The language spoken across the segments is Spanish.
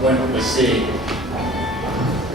Bueno, pues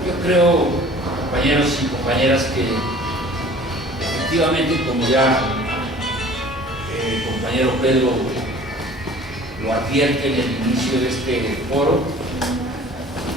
yo creo, compañeros y compañeras, que efectivamente, como ya el compañero Pedro lo advierte en el inicio de este foro,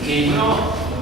que el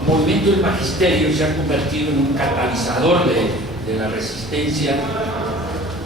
movimiento del magisterio se ha convertido en un catalizador de la resistencia,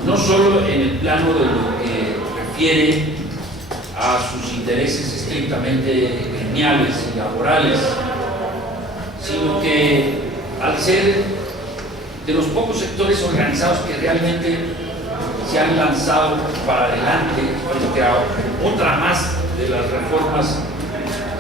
no solo en el plano de lo que refiere a sus intereses estrictamente gremiales y laborales, sino que al ser de los pocos sectores organizados que realmente se han lanzado para adelante frente a otra más de las reformas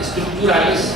estructurales,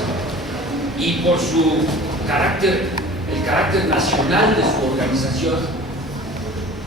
y por su carácter, el carácter nacional de su organización,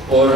por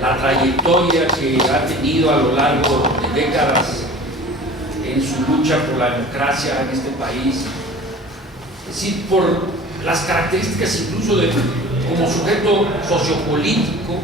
la trayectoria que ha tenido a lo largo de décadas en su lucha por la democracia en este país, es decir, por las características incluso de como sujeto sociopolítico.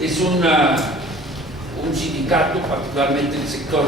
Es un sindicato, particularmente el sector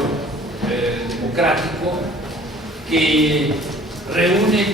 democrático, que reúne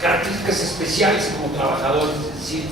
características especiales como trabajadores. Es decir,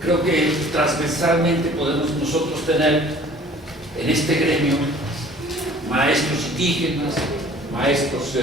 creo que transversalmente podemos nosotros tener en este gremio maestros indígenas, maestros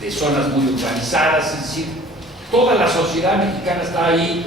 de zonas muy urbanizadas, es decir, toda la sociedad mexicana está ahí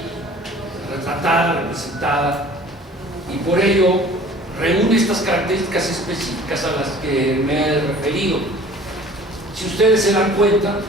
retratada, representada, y por ello reúne estas características específicas a las que me he referido. Si ustedes se dan cuenta,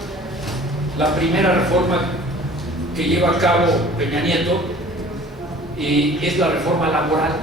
la primera reforma que lleva a cabo Peña Nieto es la reforma laboral.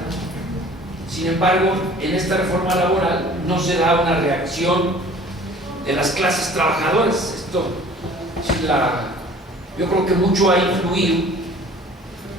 Sin embargo, en esta reforma laboral no se da una reacción de las clases trabajadoras. Esto, yo creo que mucho ha influido,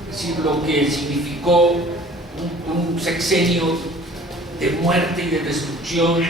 es decir, lo que significó un sexenio de muerte y de destrucción,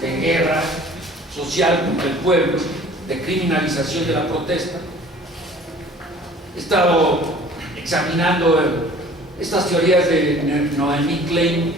de guerra social contra el pueblo, de criminalización de la protesta. He estado examinando estas teorías de Noemí Klein,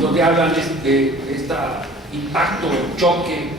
donde hablan de este impacto, choque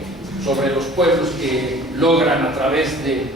sobre los pueblos que logran a través de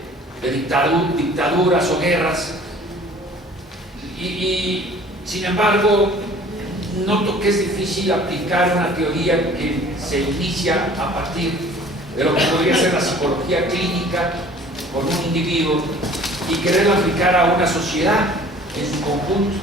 dictaduras o guerras. Y sin embargo, noto que es difícil aplicar una teoría que se inicia a partir de lo que podría ser la psicología clínica con un individuo y quererla aplicar a una sociedad en su conjunto.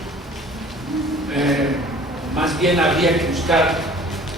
Más bien habría que buscar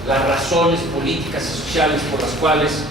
las razones políticas y sociales por las cuales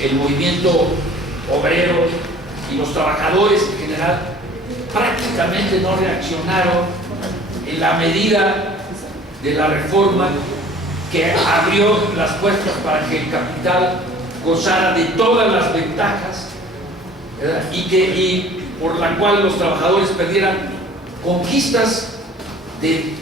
el movimiento obrero y los trabajadores en general prácticamente no reaccionaron en la medida de la reforma que abrió las puertas para que el capital gozara de todas las ventajas, ¿verdad? y por la cual los trabajadores perdieran conquistas de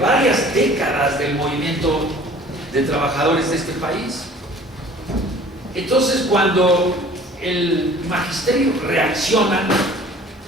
varias décadas del movimiento de trabajadores de este país. Entonces, cuando el magisterio reacciona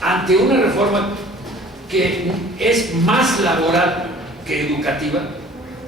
ante una reforma que es más laboral que educativa,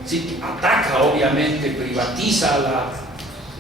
sí, ataca obviamente, privatiza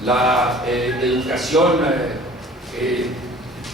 la educación,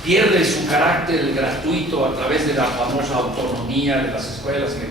pierde su carácter gratuito a través de la famosa autonomía de las escuelas, que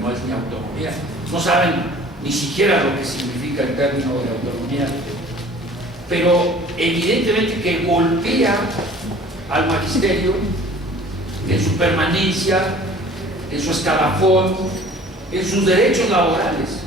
no es ni autonomía, no saben ni siquiera lo que significa el término de autonomía, pero evidentemente que golpea al magisterio en su permanencia, en su escalafón, en sus derechos laborales.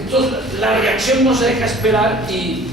Entonces, la reacción no se deja esperar y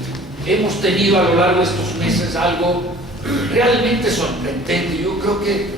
hemos tenido a lo largo de estos meses algo realmente sorprendente. Yo creo que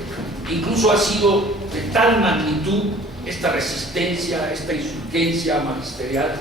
incluso ha sido de tal magnitud esta resistencia, esta insurgencia magisterial,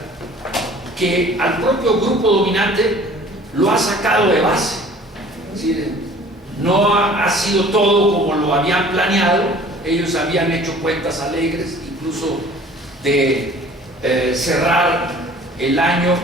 que al propio grupo dominante lo ha sacado de base. Es decir, no ha sido todo como lo habían planeado. Ellos habían hecho cuentas alegres, incluso de cerrar el año,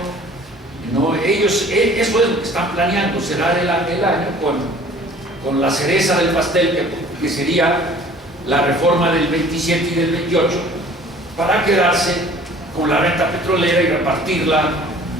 ¿no? Eso es lo que están planeando, cerrar el año con la cereza del pastel, que sería la reforma del 27 y del 28, para quedarse con la renta petrolera y repartirla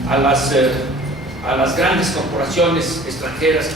a las grandes corporaciones extranjeras,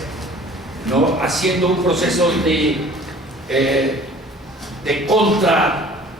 ¿no? Haciendo un proceso de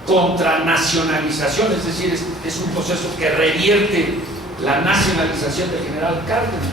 contranacionalización, es decir, es un proceso que revierte la nacionalización de General Cárdenas.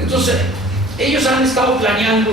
Entonces, ellos han estado planeando,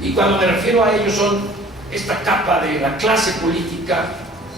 y cuando me refiero a ellos son esta capa de la clase política,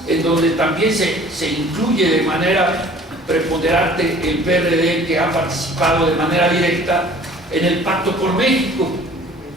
en donde también se incluye de manera preponderante el PRD, que ha participado de manera directa en el Pacto por México,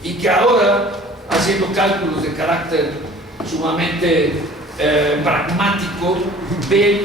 y que ahora, haciendo cálculos de carácter sumamente pragmático, ven,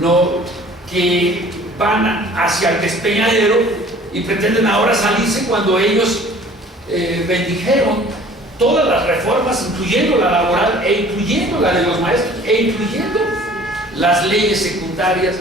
¿no?, que van hacia el despeñadero y pretenden ahora salirse cuando ellos bendijeron todas las reformas, incluyendo la laboral e incluyendo la de los maestros e incluyendo las leyes secundarias,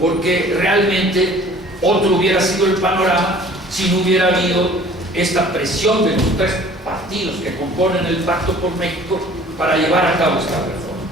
porque realmente otro hubiera sido el panorama si no hubiera habido esta presión de los tres partidos que componen el Pacto por México para llevar a cabo esta reforma.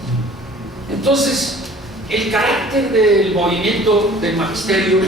Entonces, el carácter del movimiento del magisterio,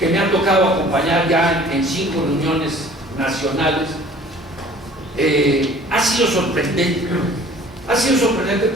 que me ha tocado acompañar ya en 5 reuniones nacionales, ha sido sorprendente. Ha sido sorprendente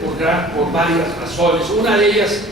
por varias razones. Una de ellas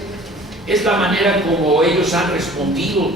es la manera como ellos han respondido.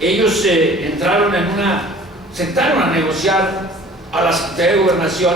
Ellos sentaron a negociar a la Secretaría de Gobernación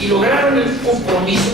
y lograron el compromiso,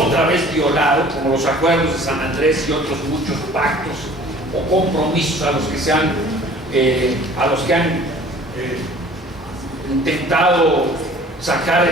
otra vez violado, como los acuerdos de San Andrés y otros muchos pactos o compromisos a los que han intentado sacar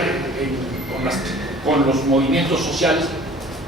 con los movimientos sociales,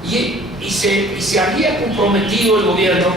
y se había comprometido el gobierno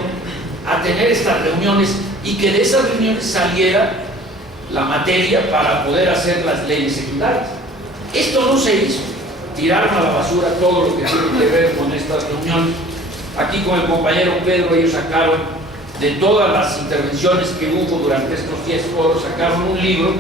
a tener estas reuniones y que de esas reuniones saliera la materia para poder hacer las leyes secundarias. Esto no se hizo. Tiraron a la basura todo lo que tiene que ver con estas reuniones. Aquí con el compañero Pedro, ellos sacaron de todas las intervenciones que hubo durante estos 10 foros, sacaron un libro,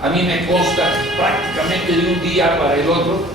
a mí me consta prácticamente de un día para el otro,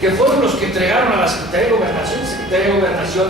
que fueron los que entregaron a la Secretaría de Gobernación. La Secretaría de Gobernación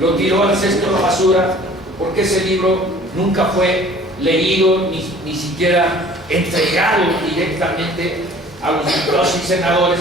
lo tiró al cesto de la basura, porque ese libro nunca fue leído ni siquiera entregado directamente a los diputados y senadores,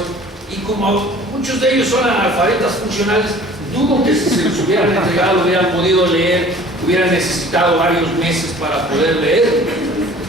y como muchos de ellos son analfabetas funcionales, dudo que si se los hubieran entregado hubieran podido leer, hubieran necesitado varios meses para poder leer,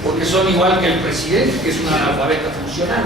porque son igual que el presidente, que es un analfabeta funcional.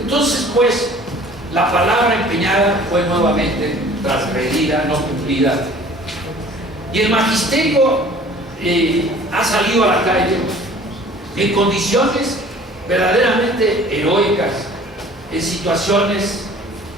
Entonces, pues, la palabra empeñada fue nuevamente transgredida, no cumplida, y el magisterio ha salido a la calle en condiciones verdaderamente heroicas, en situaciones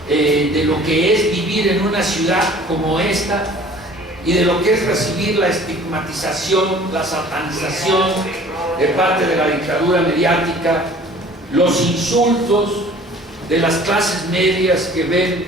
de lo que es vivir en una ciudad como esta y de lo que es recibir la estigmatización, la satanización de parte de la dictadura mediática, los insultos de las clases medias que ven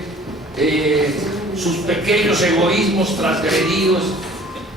sus pequeños egoísmos transgredidos,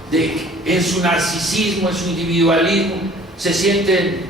en su narcisismo, en su individualismo, se sienten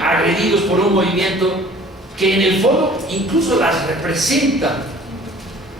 agredidos por un movimiento que en el fondo incluso las representa.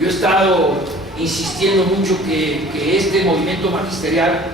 Yo he estado insistiendo mucho que este movimiento magisterial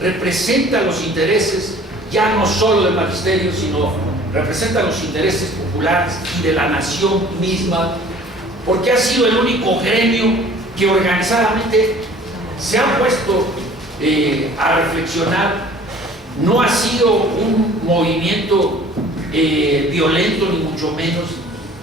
representa los intereses ya no solo del magisterio, sino representa los intereses populares y de la nación misma, porque ha sido el único gremio que organizadamente se ha puesto a reflexionar. No ha sido un movimiento violento, ni mucho menos.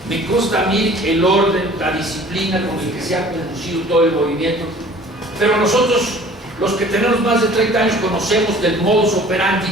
Me consta a mí el orden, la disciplina con el que se ha conducido todo el movimiento, pero nosotros, los que tenemos más de 30 años, conocemos del modus operandi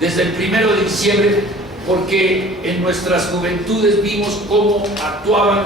desde el 1 de diciembre, porque en nuestras juventudes vimos cómo actuaban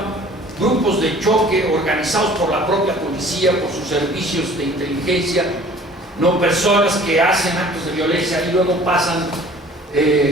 grupos de choque organizados por la propia policía, por sus servicios de inteligencia, no personas que hacen actos de violencia y luego pasan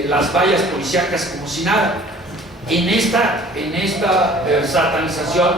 las vallas policíacas como si nada. En esta satanización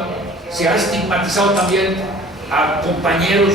se ha estigmatizado también a compañeros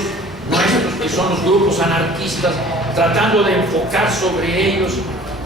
nuestros que son los grupos anarquistas, tratando de enfocar sobre ellos,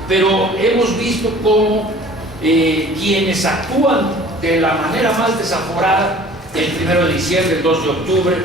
pero hemos visto cómo quienes actúan de la manera más desaforada, el 1 de diciembre, el 2 de octubre,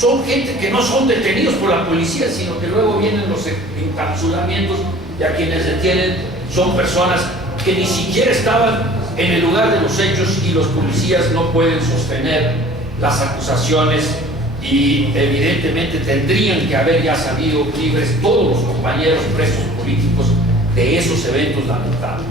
son gente que no son detenidos por la policía, sino que luego vienen los encapsulamientos y a quienes detienen son personas que ni siquiera estaban en el lugar de los hechos y los policías no pueden sostener las acusaciones y evidentemente tendrían que haber ya salido libres todos los compañeros presos políticos de esos eventos lamentables.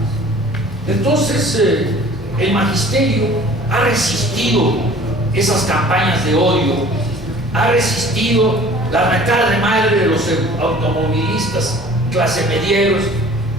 Entonces, el magisterio ha resistido esas campañas de odio, ha resistido la mentada de madre de los automovilistas clase medieros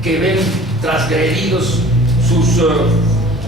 que ven transgredidos sus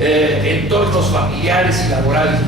entornos familiares y laborales.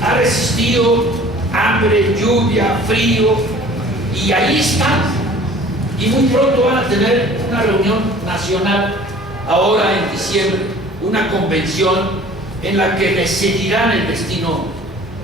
Ha resistido hambre, lluvia, frío, y ahí están. Y muy pronto van a tener una reunión nacional, ahora en diciembre, una convención en la que decidirán el destino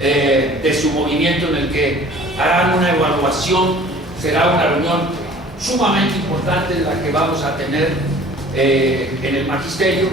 de su movimiento, en el que harán una evaluación. Será una reunión sumamente importante la que vamos a tener en el magisterio,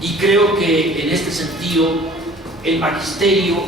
y creo que en este sentido el magisterio,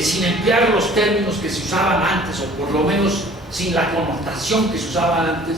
sin emplear los términos que se usaban antes, o por lo menos sin la connotación que se usaba antes,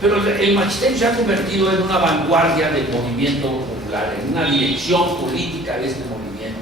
pero el magisterio se ha convertido en una vanguardia del movimiento popular, en una dirección política de este movimiento.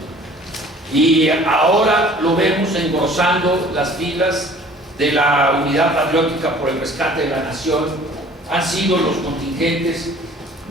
Y ahora lo vemos engrosando las filas de la Unidad Patriótica por el Rescate de la Nación. Han sido los contingentes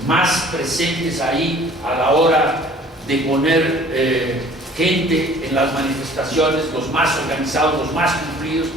más presentes ahí a la hora de poner gente en las manifestaciones, los más organizados, los más cumplidos,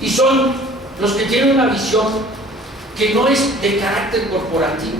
y son los que tienen una visión que no es de carácter corporativo,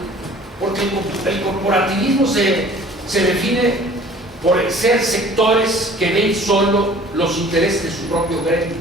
porque el corporativismo se define por ser sectores que ven solo los intereses de su propio gremio,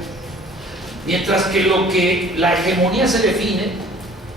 mientras que la hegemonía se define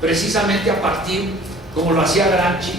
precisamente a partir, como lo hacía Gramsci,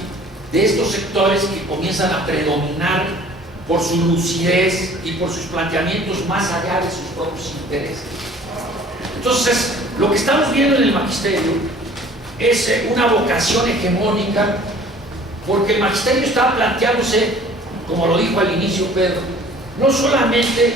de estos sectores que comienzan a predominar por su lucidez y por sus planteamientos más allá de sus propios intereses. Entonces, lo que estamos viendo en el magisterio es una vocación hegemónica, porque el magisterio está planteándose, como lo dijo al inicio Pedro, no solamente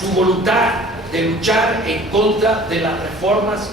su voluntad de luchar en contra de las reformas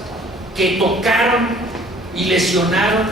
que tocaron y lesionaron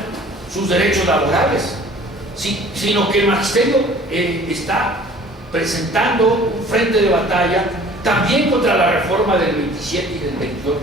sus derechos laborales, sino que el magisterio está presentando un frente de batalla también contra la reforma del 27 y del 28.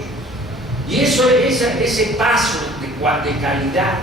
Y ese paso de calidad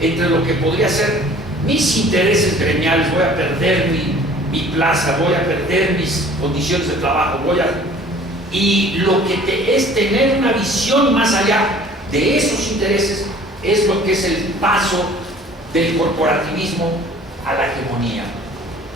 entre lo que podría ser mis intereses gremiales, voy a perder mi plaza, voy a perder mis condiciones de trabajo, y lo que es tener una visión más allá de esos intereses, es lo que es el paso del corporativismo a la hegemonía.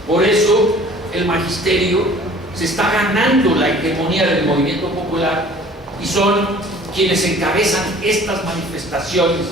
Por eso el magisterio se está ganando la hegemonía del movimiento popular, y son quienes encabezan estas manifestaciones.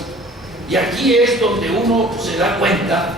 Y aquí es donde uno se da cuenta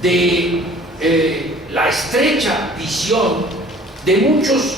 de la estrecha visión de muchos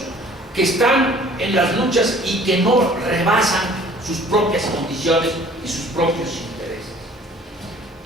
que están en las luchas y que no rebasan sus propias condiciones y sus propios intereses.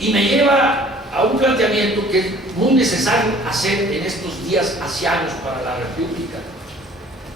Y me lleva a un planteamiento que es muy necesario hacer en estos días asiagos para la República: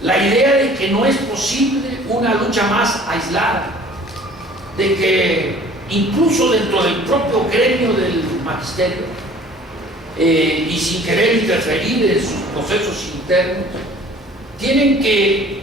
la idea de que no es posible una lucha más aislada, de que incluso dentro del propio gremio del magisterio, y sin querer interferir en sus procesos internos, tienen que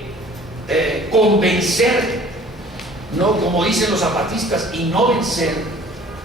convencer, no como dicen los zapatistas, y no vencer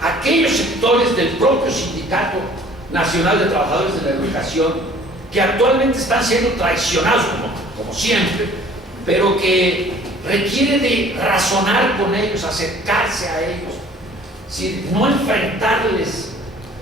aquellos sectores del propio Sindicato Nacional de Trabajadores de la Educación que actualmente están siendo traicionados como siempre, pero que requiere de razonar con ellos, acercarse a ellos, no enfrentarles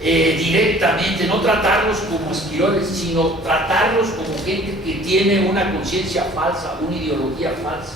directamente, no tratarlos como esquiroles, sino tratarlos como gente que tiene una conciencia falsa, una ideología falsa,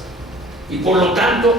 y por lo tanto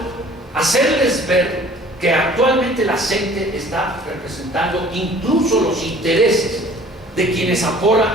hacerles ver que actualmente la CENTE está representando incluso los intereses de quienes apoyan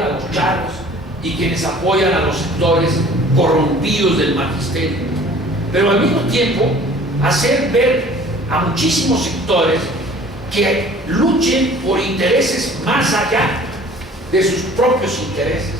a los charros y quienes apoyan a los sectores corrompidos del magisterio, pero al mismo tiempo hacer ver a muchísimos sectores que luchen por intereses más allá de sus propios intereses.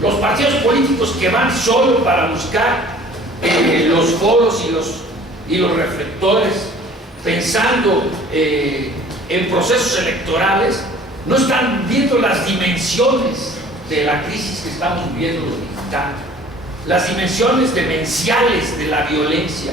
Los partidos políticos que van solo para buscar los foros y los reflectores, pensando en procesos electorales, no están viendo las dimensiones de la crisis que estamos viviendo los mexicanos, las dimensiones demenciales de la violencia,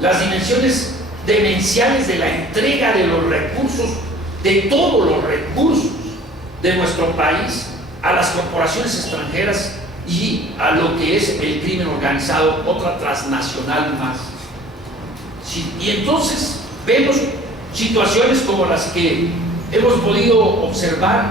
las dimensiones demenciales de la entrega de los recursos, de todos los recursos de nuestro país a las corporaciones extranjeras y a lo que es el crimen organizado, otra transnacional más. Sí, y entonces vemos situaciones como las que hemos podido observar,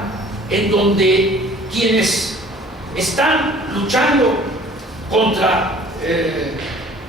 en donde quienes están luchando contra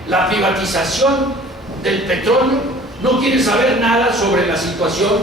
la privatización del petróleo no quieren saber nada sobre la situación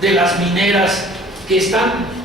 de las mineras que están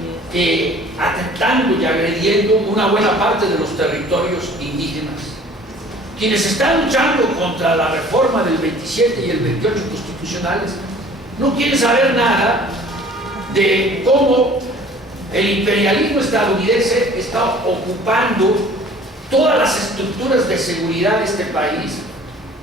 atentando y agrediendo una buena parte de los territorios indígenas. Quienes están luchando contra la reforma del 27 y el 28 constitucionales no quieren saber nada de cómo el imperialismo estadounidense está ocupando todas las estructuras de seguridad de este país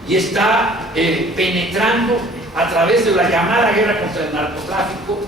y está penetrando a través de la llamada guerra contra el narcotráfico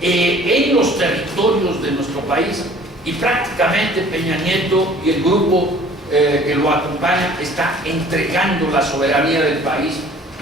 en los territorios de nuestro país, y prácticamente Peña Nieto y el grupo que lo acompaña está entregando la soberanía del país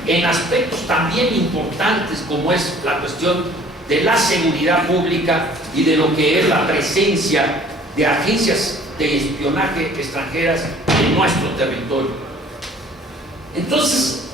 en aspectos también importantes como es la cuestión de la seguridad pública y de lo que es la presencia de agencias de espionaje extranjeras en nuestro territorio. Entonces,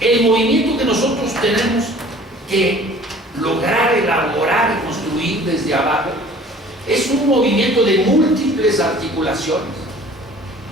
el movimiento que nosotros tenemos que lograr elaborar y construir desde abajo es un movimiento de múltiples articulaciones,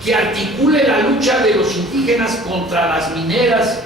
que articule la lucha de los indígenas contra las mineras,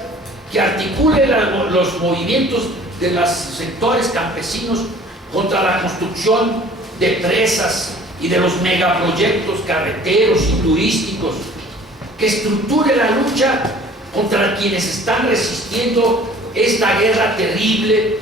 que articule los movimientos de los sectores campesinos contra la construcción de presas y de los megaproyectos carreteros y turísticos, que estructure la lucha contra quienes están resistiendo esta guerra terrible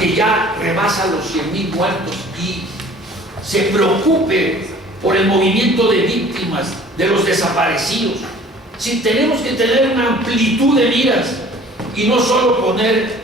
que ya rebasa los 100,000 muertos, y se preocupe por el movimiento de víctimas, de los desaparecidos. Si tenemos que tener una amplitud de miras y no solo poner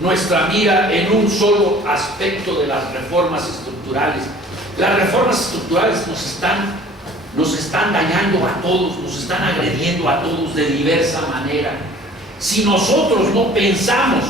nuestra mira en un solo aspecto de las reformas estructurales. Las reformas estructurales nos están dañando a todos, nos están agrediendo a todos de diversa manera. Si nosotros no pensamos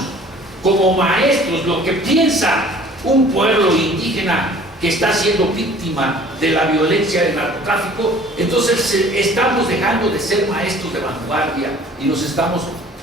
como maestros lo que piensa un pueblo indígena que está siendo víctima de la violencia del narcotráfico, entonces estamos dejando de ser maestros de vanguardia y nos estamos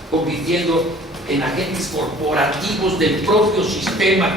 convirtiendo en agentes corporativos del propio sistema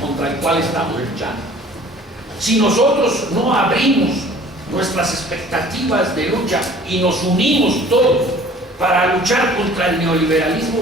contra el cual estamos luchando. Si nosotros no abrimos nuestras expectativas de lucha y nos unimos todos para luchar contra el neoliberalismo,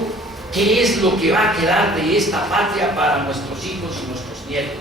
¿qué es lo que va a quedar de esta patria para nuestros hijos y nuestros nietos?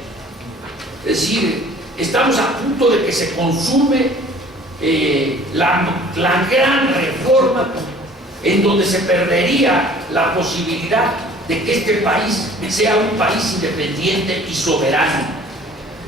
Es decir, estamos a punto de que se consume la gran reforma, en donde se perdería la posibilidad de que este país sea un país independiente y soberano.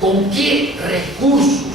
¿Con qué recursos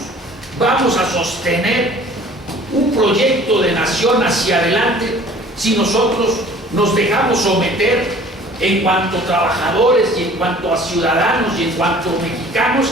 vamos a sostener un proyecto de nación hacia adelante si nosotros nos dejamos someter en cuanto trabajadores y en cuanto a ciudadanos y en cuanto a mexicanos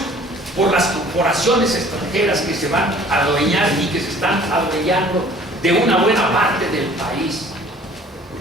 por las corporaciones extranjeras que se van a adueñar y que se están adueñando de una buena parte del país?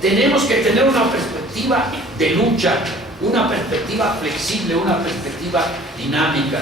Tenemos que tener una perspectiva de lucha, una perspectiva flexible, una perspectiva dinámica.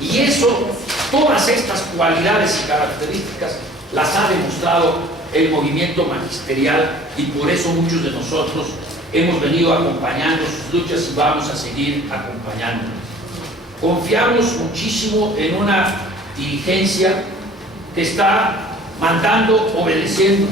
Y eso, todas estas cualidades y características las ha demostrado el movimiento magisterial, y por eso muchos de nosotros hemos venido acompañando sus luchas y vamos a seguir acompañándolas. Confiamos muchísimo en una dirigencia que está mandando, obedeciendo,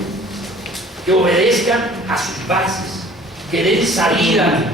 que obedezcan a sus bases, que den salida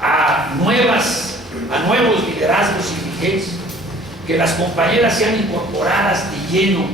a nuevos liderazgos y vigencias, que las compañeras sean incorporadas de lleno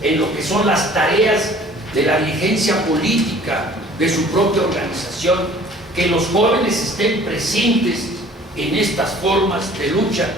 en lo que son las tareas de la dirigencia política de su propia organización, que los jóvenes estén presentes en estas formas de lucha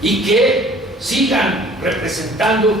y que sigan representando,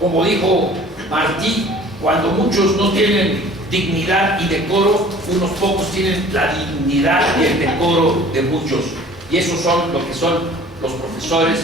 como dijo Martí, cuando muchos no tienen dignidad y decoro, unos pocos tienen la dignidad y el decoro de muchos. Y esos son lo que son los profesores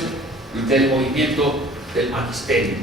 del movimiento del magisterio.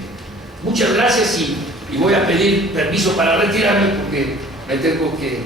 Muchas gracias y voy a pedir permiso para retirarme porque me tengo que